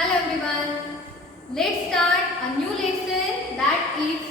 Hello everyone. Let's start a new lesson that is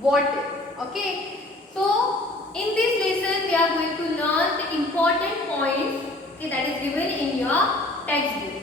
water. Okay. So in this lesson we are going to learn the important points that is given in your textbook.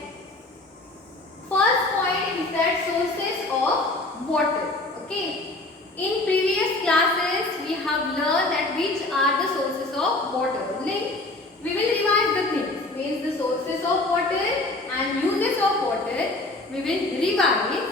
First point is that sources of water. Okay. In previous classes we have learned that which are the sources of water. We will revise the things. Means the sources of water and uses of water we will revise,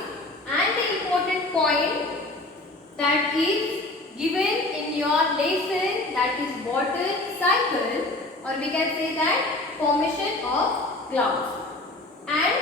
and the important point that is given in your lesson, that is water cycle, or we can say that formation of clouds and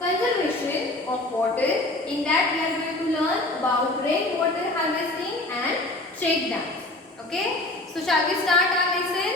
conservation of water. In that we are going to learn about rainwater harvesting and check dams. Okay, so shall we start our lesson?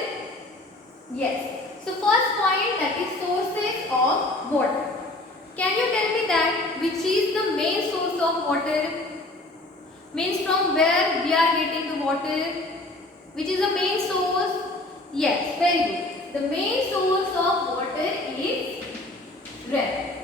Yes. So first point, that is sources of water. Can you tell me that which is the main source of water? Means from where we are getting the water? Which is the main source? Yes, very good. The main source of water is rain.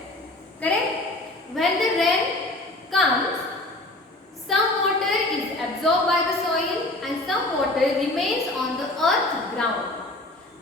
Correct? When the rain comes, some water is absorbed by the soil and some water remains on the earth ground.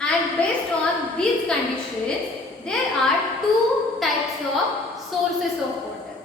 And based on these conditions, there are two types of sources of water.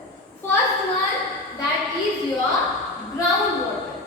First one, that is your groundwater.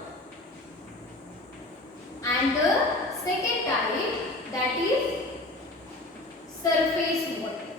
And the second type, that is surface water.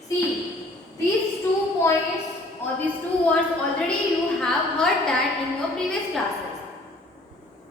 See, these 2 points or these 2 words already you have heard that in your previous classes.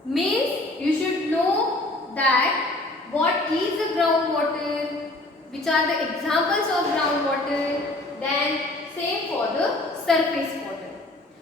Means you should know that what is the groundwater, which are the examples of groundwater, then same for the surface water.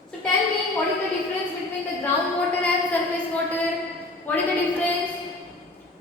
So tell me, what is the difference between the groundwater and surface water? What is the difference?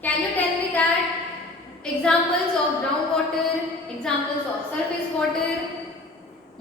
Can you tell me that? Examples of groundwater, examples of surface water?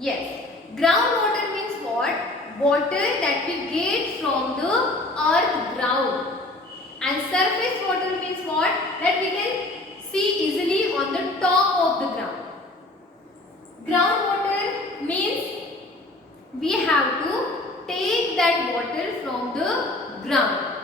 Yes. Groundwater means what? Water that we get from the earth ground. And surface water means what? That we can see easily on the top of the ground. Groundwater means we have to take that water from the ground.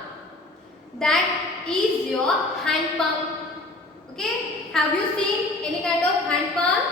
That is your hand pump. Okay? Have you seen any kind of hand pump?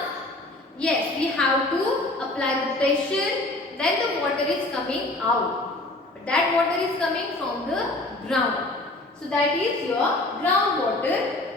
Yes, we have to apply the pressure, then the water is coming out. But that water is coming from the ground. So that is your groundwater.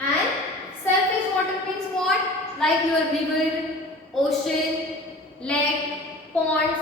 And surface water means what? Like your river, ocean, lake, ponds.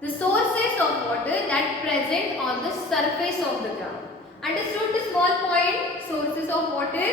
The sources of water that present on the surface of the ground. Understood the small point, sources of water?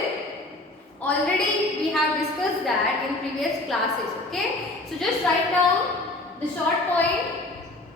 Already we have discussed that in previous classes. Okay. So just write down the short point,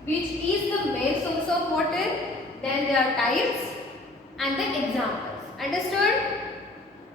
which is the main source of water. Then there are types and the examples. Understood?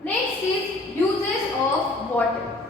Next is uses of water.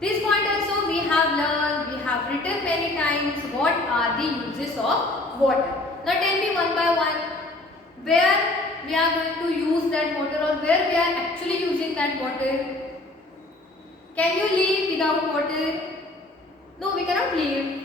This point also we have learned, we have written many times what are the uses of water. Now tell me one by one where we are going to use that water or where we are actually using that water. Can you live without water? No, we cannot live.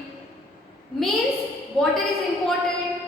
Means water is important.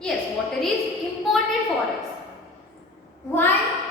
Yes, water is important for us. Why?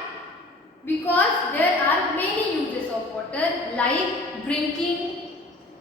Because there are many uses of water, like drinking,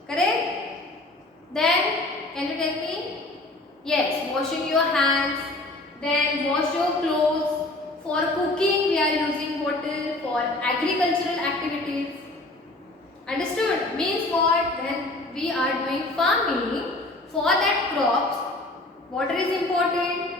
correct? Then, can you tell me? Yes, washing your hands, then wash your clothes. For cooking, we are using water. For agricultural activities. Understood? Means what? When we are doing farming, for that crops, water is important.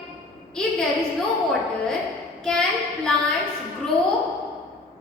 If there is no water, can plants grow?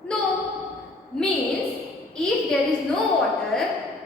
No. Means if there is no water,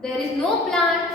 there is no plants.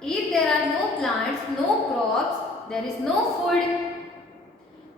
If there are no plants, no crops, there is no food.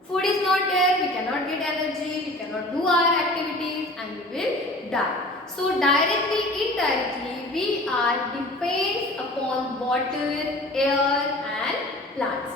Food is not there, we cannot get energy, we cannot do our activities and we will die. So directly, indirectly, we are dependent upon water, air and plants.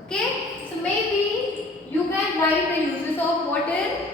Okay? So maybe you can write the uses of water.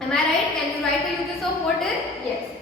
Am I right? Can you write the uses of water? Yes.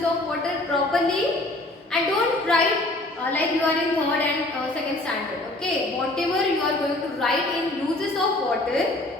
uses of water properly, and don't write like you are in third and second standard. Okay, whatever you are going to write in uses of water,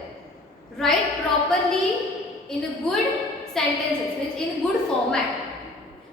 write properly in a good sentences, means in good format.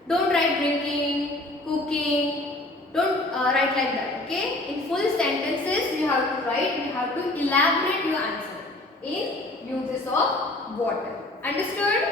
Don't write drinking, cooking, don't write like that. Okay, in full sentences you have to write, you have to elaborate your answer in uses of water. Understood?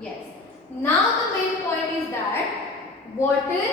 Yes. Now the main point is that water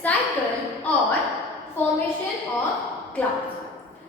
cycle or formation of clouds.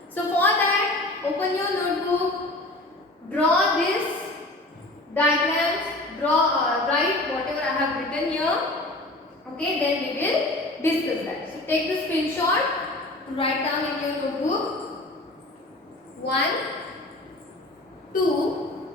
So for that, open your notebook, draw this diagrams, write whatever I have written here. Okay, then we will discuss that. So take the screenshot, write down in your notebook 1, 2,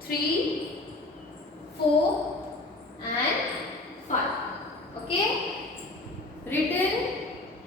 3, 4 and 5. Okay, written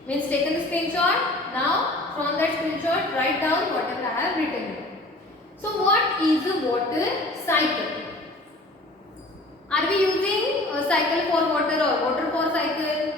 means taken the screenshot. Now from that screenshot write down whatever I have written here. So what is a water cycle? Are we using a cycle for water or water for cycle?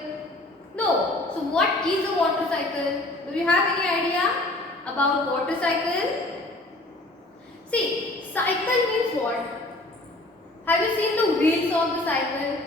No. So what is a water cycle? Do you have any idea about water cycle? See, cycle means what? Have you seen the wheels of the cycle?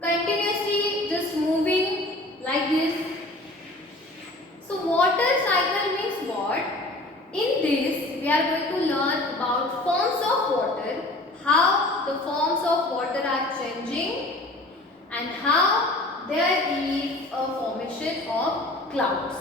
Continuously just moving like this. So water cycle means what? In this we are going to learn about forms of water, how the forms of water are changing and how there is a formation of clouds.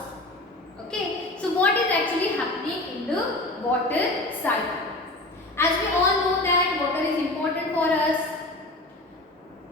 Okay, so what is actually happening in the water cycle? As we all know that water is important for us,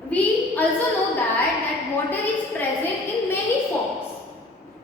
we also know that water is present in many forms.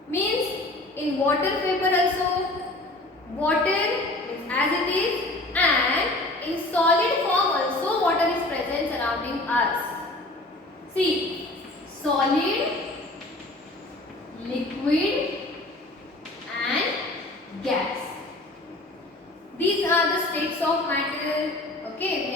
Means in water vapor also, water is as it is, and in solid form also water is present surrounding us. See, solid, liquid and gas. These are the states of matter. Okay,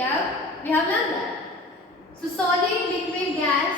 we have learned that. So solid, liquid, gas,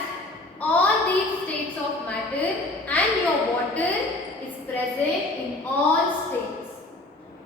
all these states of matter and your water is present in all states.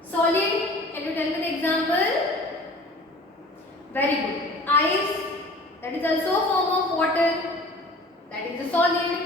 Solid, can you tell me the example? Very good. Ice, that is also a form of water. That is a solid.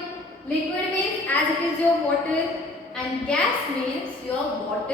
Liquid means as it is your water, and gas means your water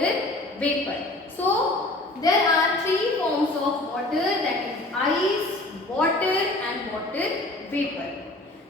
vapor. So there are three forms of water, that is ice, water and water vapor.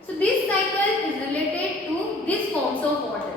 So this cycle is related to these forms of water.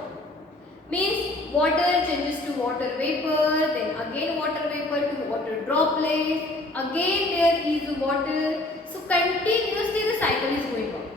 Means water changes to water vapor, then again water vapor to water droplet, again there is water. So continuously the cycle is going on.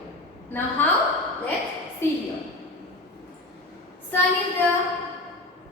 Now how? Let's see here. Sun is there.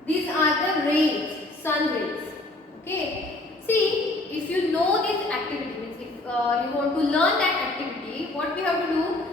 These are the rays, sun rays. Okay. See, if you know this activity, means if you want to learn that activity, what we have to do?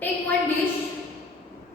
Take one dish,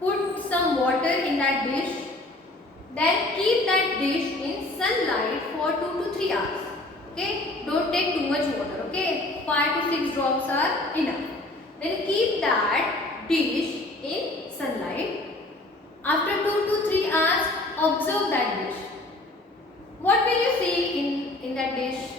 put some water in that dish, then keep that dish in sunlight for 2 to 3 hours. Okay, don't take too much water. Okay, 5 to 6 drops are enough. Then keep that dish in sunlight. After 2 to 3 hours, observe that dish. What will you see in that dish?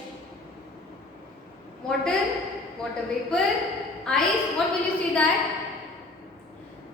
Water, water vapor, ice. What will you see that?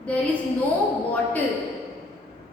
There is no water.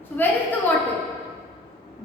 So where is the water?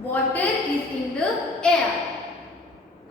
Water is in the air.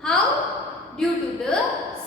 How? Due to the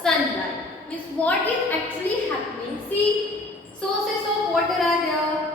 sunlight. Means what is actually happening? See, sources of water are there.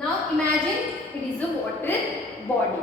Now imagine it is a water body.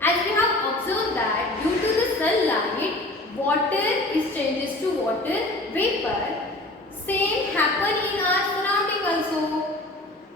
As we have observed that due to the sunlight, water is changes to water vapor. Same happen in our surrounding also.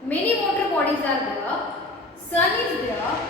Many water bodies are there. Sun is there.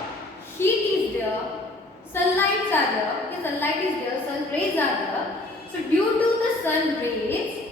Heat is there. Sunlights are there. Okay, sunlight is there. Sun rays are there. So due to the sun rays,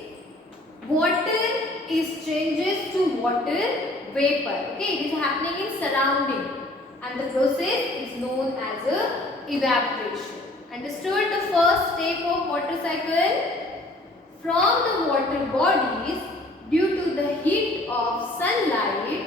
water is changes to water vapor. Okay, it is happening in surrounding, and the process is known as a evaporation. Understood the first step of water cycle? from the water bodies due to the heat of sunlight,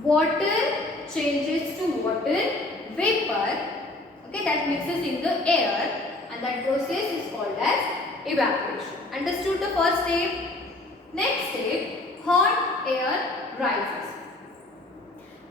water changes to water vapor, okay, that mixes in the air, and that process is called as evaporation. Understood the first step? Next step, hot air rises.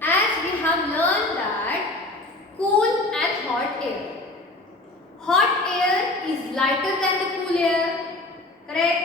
As we have learned that cool and hot air. Hot air is lighter than the cool air. Correct?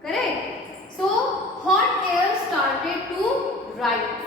Correct. So, hot air started to rise.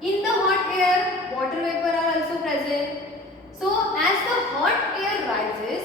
In the hot air, water vapor are also present. So, as the hot air rises,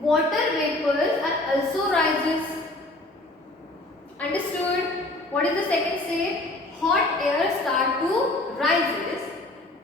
water vapors are also rises. Understood? What is the second step? Hot air start to rises.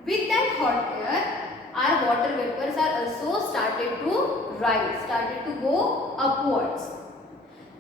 With that hot air, our water vapors are also started to rise, started to go upwards.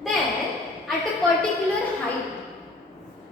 Then, at a particular height,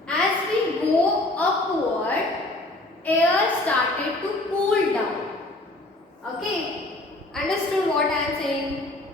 as we go upward, air started to cool down. Okay, understood what I am saying?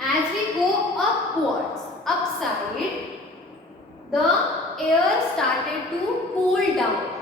As we go upwards, upside, the air started to cool down.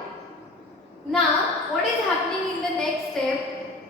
Now, what is happening in the next step?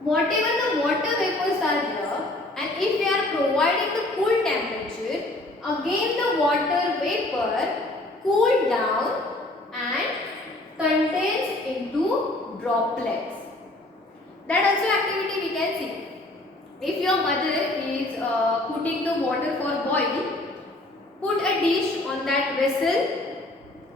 Whatever the water vapors are there, and if we are providing the cool temperature, again the water vapor cool down and condense into droplets. That also activity we can see. If your mother is putting the water for boil, put a dish on that vessel.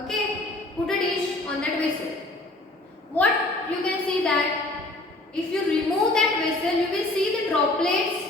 Okay, put a dish on that vessel. What you can see that if you remove that vessel, you will see the droplets.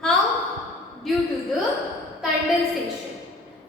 How? Due to the condensation.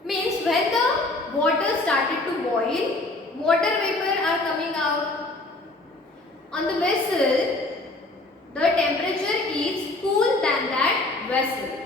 Means when the water started to boil, water vapor are coming out. On the vessel, the temperature is cool than that vessel.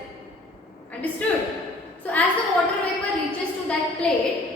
Understood? So as the water vapor reaches to that plate,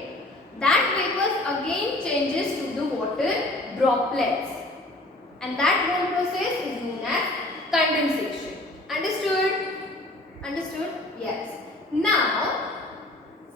that vapors again changes to the water droplets, and that whole process is known as condensation. Understood? Understood? Yes. Now,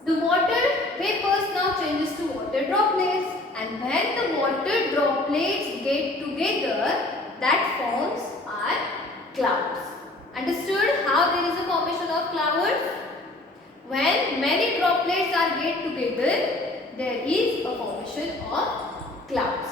the water vapors now changes to water droplets, and when the water droplets get together, that forms our clouds. Understood how there is a formation of clouds? When many droplets are get together, there is a formation of clouds.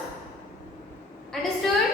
Understood?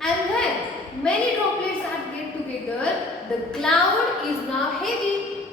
And when many droplets are get together, the cloud is now heavy.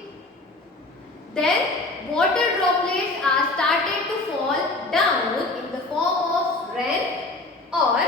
Then water droplets are started to fall down in the form of rain or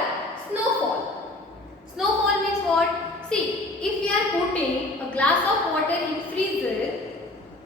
snowfall. Snowfall means what? See, if we are putting a glass of water in freezer,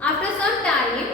after some time,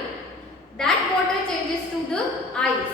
that water changes to the ice.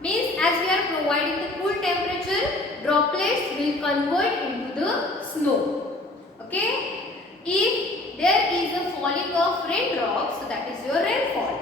Means as we are providing the cool temperature, droplets will convert into the snow. Okay? If there is a falling of raindrops, so that is your rainfall.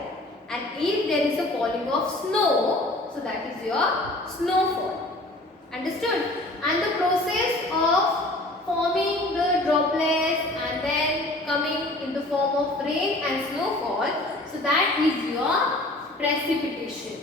And if there is a falling of snow, so that is your snowfall. Understood? And the process of forming the droplets and then coming in the form of rain and snowfall, so that is your precipitation.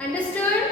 Understood?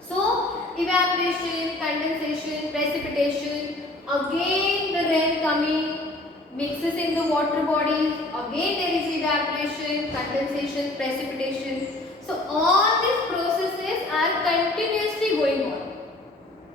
So, evaporation, condensation, precipitation, again the rain coming, mixes in the water body, again there is evaporation, condensation, precipitation. So, all these processes are continuously going on.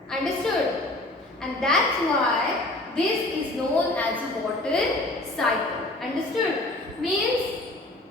Understood? And that's why this is known as water cycle. Understood? Means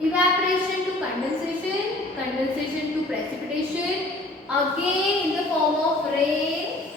evaporation to condensation, condensation to precipitation, again in the form of rain,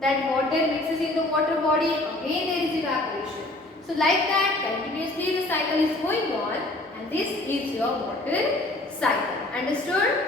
that water mixes in the water body, again there is evaporation. So like that continuously the cycle is going on, and this is your water cycle. Understood?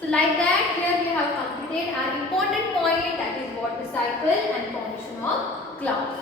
So like that here we have completed our important point, that is water cycle and formation of clouds.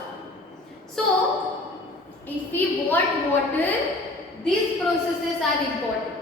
So if we want water, these processes are important.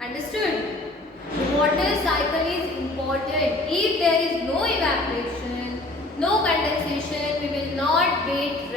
Understood? The water cycle is important. If there is no evaporation, no condensation, we will not get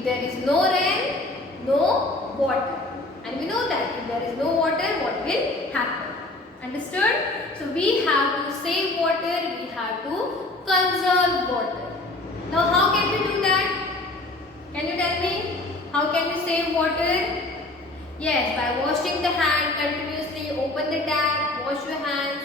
If there is no rain, no water. And we know that if there is no water, what will happen? Understood? So we have to save water, we have to conserve water. Now how can we do that? Can you tell me? How can we save water? Yes, by washing the hand continuously, open the tap, wash your hands.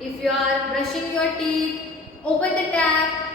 If you are brushing your teeth, open the tap,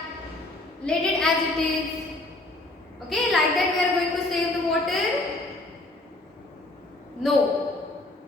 let it as it is. Okay, like that we are going to save the water? No.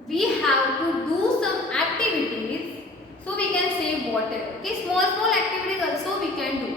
We have to do some activities so we can save water. Okay, small activities also we can do.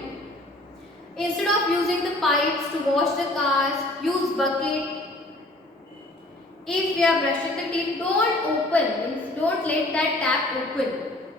Instead of using the pipes to wash the cars, use bucket. If we are brushing the teeth, don't let that tap open.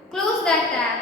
Close that tap.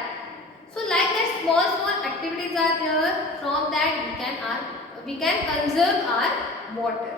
So like that small activities are there. From that we can conserve our water.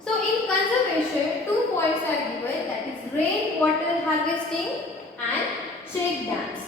So in conservation, 2 points are given, that is rainwater harvesting and check dams.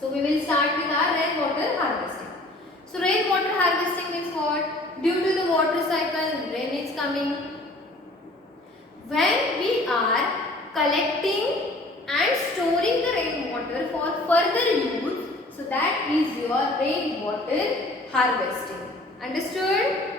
So we will start with our rainwater harvesting. So rainwater harvesting means what? Due to the water cycle, rain is coming. When we are collecting and storing the rainwater for further use, so that is your rainwater harvesting. Understood?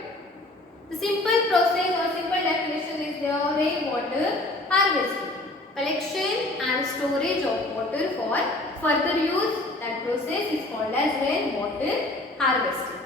The simple process or simple definition is your rainwater harvesting. Collection and storage of water for further use. That process is called as rainwater harvesting.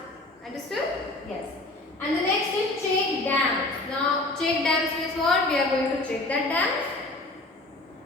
Understood? Yes. And the next is check dams. Now check dams means what? We are going to check that dams?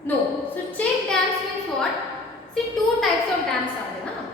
No. So check dams means what? See, 2 types of dams are there, na?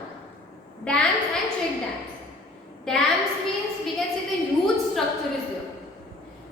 Dams and check dams. Dams means we can say the huge structure is there.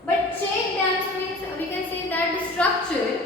But check dams means we can say that the structure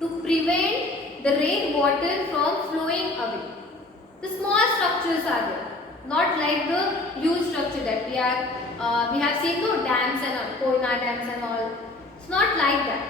to prevent the rainwater from flowing away. The small structures are there. Not like the huge structure that we have seen, no, dams and all, Koyna dams and all. It's not like that.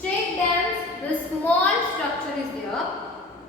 Check dams, the small structure is there,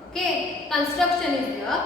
okay, construction is there,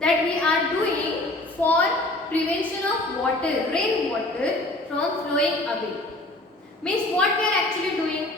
that we are doing for prevention of water, rainwater from flowing away. Means what we are actually doing?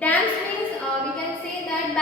Dams means we can say that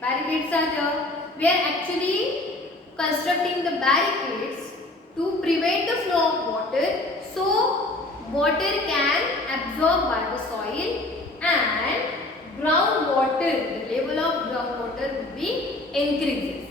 barricades are there. We are actually constructing the barricades to prevent the flow of water, so water can absorb by the soil and groundwater, the level of groundwater will be increases.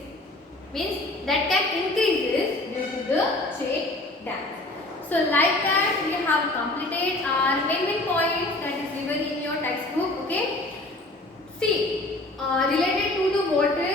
Means that can increases due to the check dam. So like that we have completed our main points that is given in your textbook. Okay. See, related to the water,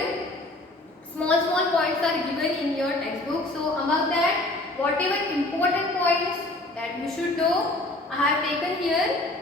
small points are given in your textbook. So among that, whatever important points that you should know, I have taken here.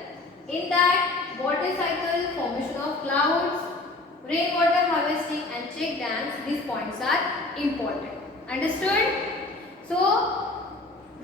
In that, water cycle, formation of clouds, rainwater harvesting and check dams, these points are important. Understood? So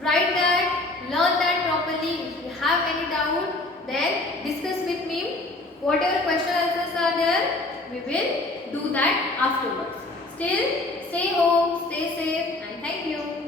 write that, learn that properly. If you have any doubt, then discuss with me. Whatever question answers are there, we will do that afterwards. Still, stay home, stay safe, and thank you.